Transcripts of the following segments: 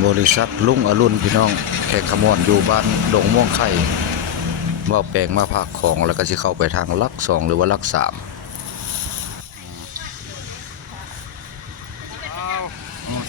บริษัทลุงอรุณพี่น้องแข่งขมวนอยู่บ้านดงม่วงไข่ว่าแปลงมาผักของแล้วก็สิเข้าไปทางลักสองหรือว่าลักสาม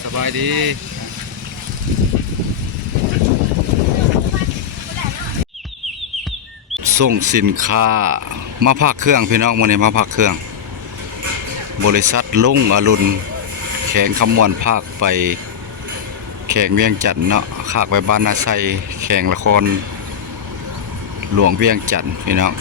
สบายดีส่งสินค้ามาพักเครื่องพี่น้องวันนี้มาพักเครื่องบริษัทลุงอรุณแข่งขมวนภาคไปแข่งเวียงจันทน์เนาะขากไปบ้านนาไซแข่งละครหลวงเวียงจันทน์พี่น้อง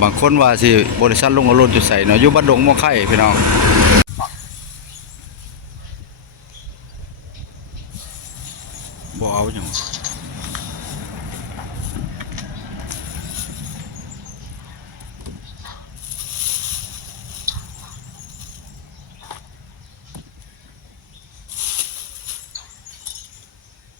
บางคนว่าสิบริษัทลุงอรุณจุดใส่เนาะอยู่บ้านดงม่วงไข่พี่น้องบ่เอาหยัง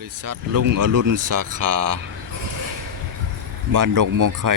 บริษัทลุงอรุณสาขาบ้านดงม่วงไข่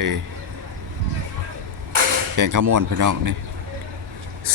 แข่งขมวนพี่น้องนี่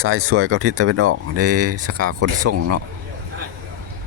สายสวยกับทิศตะวันออกในสาขาขนส่งเนาะ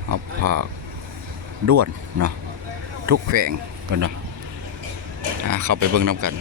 เอาผักด้วนเนาะทุกแขวงกันเนาะเข้าไปเบิ่งน้ำกัน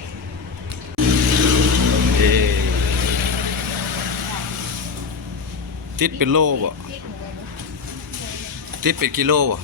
ติดเป็นโลบ่ติดเป็นกิโลบ่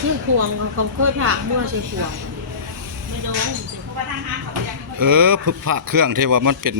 ชื่อพวงเขาเคยผ่ามั่วชื่อพวงไม่โดนผักเครื่องที่ว่ามันเป็น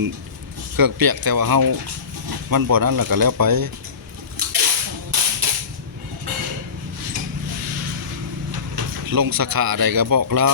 เครื่องเปียกแต่ว่าเฮามันบ่นั้นแล้วก็แล้วไปลงสาขาใดก็บอกเรา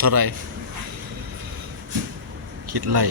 เท่าไรคิดไล่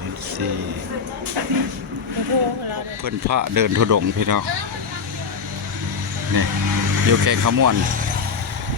มันสี่เพื่อนพระเดินทุดงพี่น้องนี่อยู่แข่งขมวน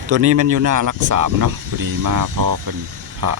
ตัวนี้มันอยู่หน้ารักสามเนาะพอดีมาพอเป็นพระ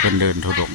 เป็นเดินทุดง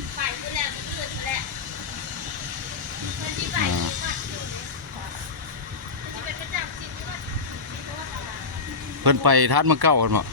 เพื่อนไปทัดมาเก้ากันหมด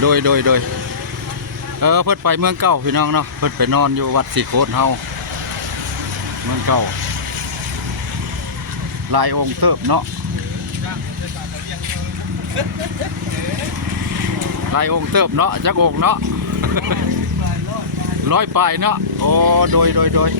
โดยเพิ่นไปเมืองเก่าพี่น้องเนาะเพิ่นไปนอนอยู่วัดสีโคตรเฮาเมืองเก่าลายองค์เติบเนาะลายองค์เติบเนาะจักองค์เนาะร้อยปลายเนาะโอ้โดย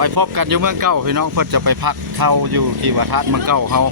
ไปพบกันอยู่เมืองเก่าพี่น้องเพิ่นจะไปพักเท่าอยู่ที่วัดทัดเมืองเก่าเฮา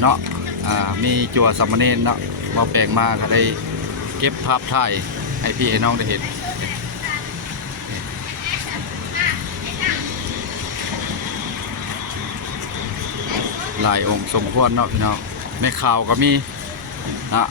เนาะมีจั่วสามเณรเนาะมาแปลงมาก็ได้เก็บภาพถ่ายให้พี่ให้น้องได้เห็นหลายองค์สมควรเนาะพี่น้องในข่าวก็มีนะ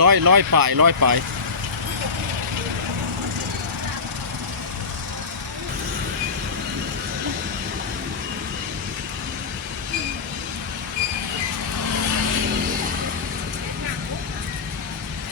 ร้อยปลาย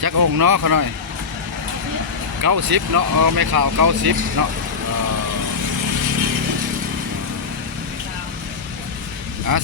จักองเนาะเขาหน่อย90เนาะไม่ข่าว90เนาะ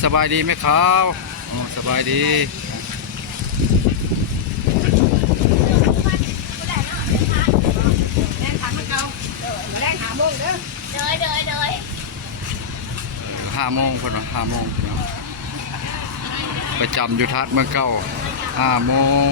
สบายดีไหมข่าวสบายดี5 โมงคนละ5 โมงประจำอยู่ทัดเมื่อเก้า5 โมง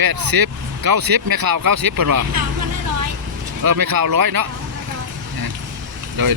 80 90ไม่ข่าว90เพิ่นว่าไม่ข่าว100เนาะโดย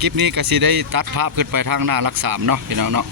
คลิปนี้ก็สิได้ตัดภาพขึ้นไปทางหน้าหลักสามเนาะพี่น้องเนาะ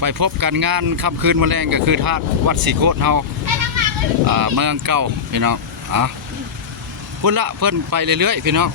ไปพบกันงานค่ำคืนมื้อแลงก็คือธาตุวัดศรีโคตรเฮาเมืองเก่าพี่น้องพุ่นละเพิ่นไปเรื่อยๆพี่น้อง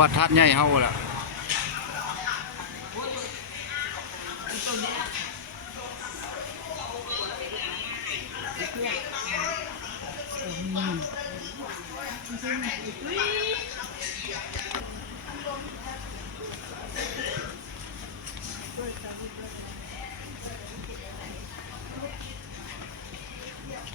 วัดธาตุใหญ่เฮาล่ะ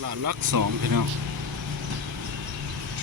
ตลาดหลักสองพี่น้อง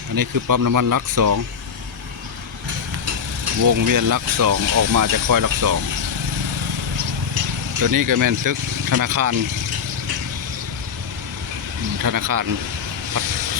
อันนี้คือปั๊มน้ำมันหลักสองวงเวียนหลักสองออกมาจากคอยหลักสองตัวนี้ก็แม่นตึกธนาคาร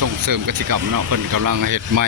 ส่งเสริมกิจกรรมเนาะเพิ่นกำลังเฮ็ดใหม่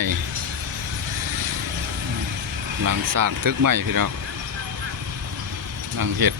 หลังสร้างตึกใหม่พี่น้องหลังเฮ็ด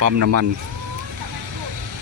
ปั๊มน้ำมัน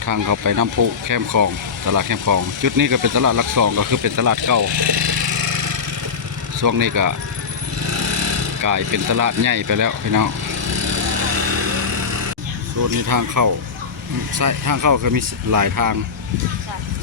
ทางเข้าไปน้ำพุแคมคลองตลาดแคมคลองจุดนี้ก็เป็นตลาดหลักสองก็คือเป็นตลาดเก่าช่วงนี้ก็กลายเป็นตลาดใหญ่ไปแล้วพี่น้องโซนนี้ทางเข้าใช่ทางเข้าก็มีหลายทาง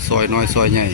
ซอยน้อยซอยใหญ่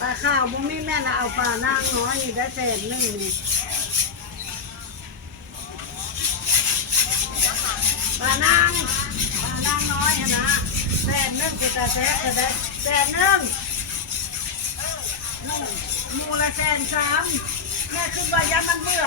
ปลาข้าวบุ้มีแม่ละเอาปลานางน้อยนี่ได้แสนหนึ่งนี่ปลานางน้อยนะแสนหนึ่งจะแต่แสนจะได้แสนหนึ่งมูละแสนสามแม่คือว่ายันมันเบื่อ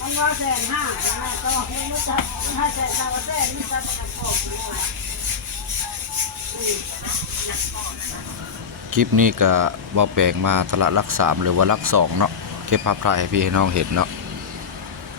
มันว่าแสนห้าแม่ก็ไม่รู้จักให้แสนสามแสนนี่จะมันออกเลย คลิปนี้ก็ว่าแปลงมาตลาดหลักสามหรือว่าหลักสองเนาะเก็บภาพถ่ายให้พี่ให้น้องเห็นเนาะ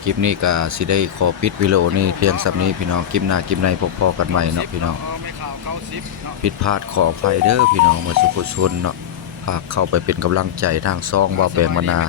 คลิปนี้ก็สิได้ขอปิดวิดีโอนี้เพียงสำนี้พี่น้องคลิปหน้าคลิปในพบพอกันใหม่เนาะพี่น้องผิดพลาดขออภัยเด้อพี่น้องมาสุขชนเนาะฝากเข้าไปเป็นกำลังใจทางซองว่าแปลงมานา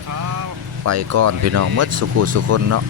ไปก่อนพี่น้องเมื่อสุขสุคนเนาะ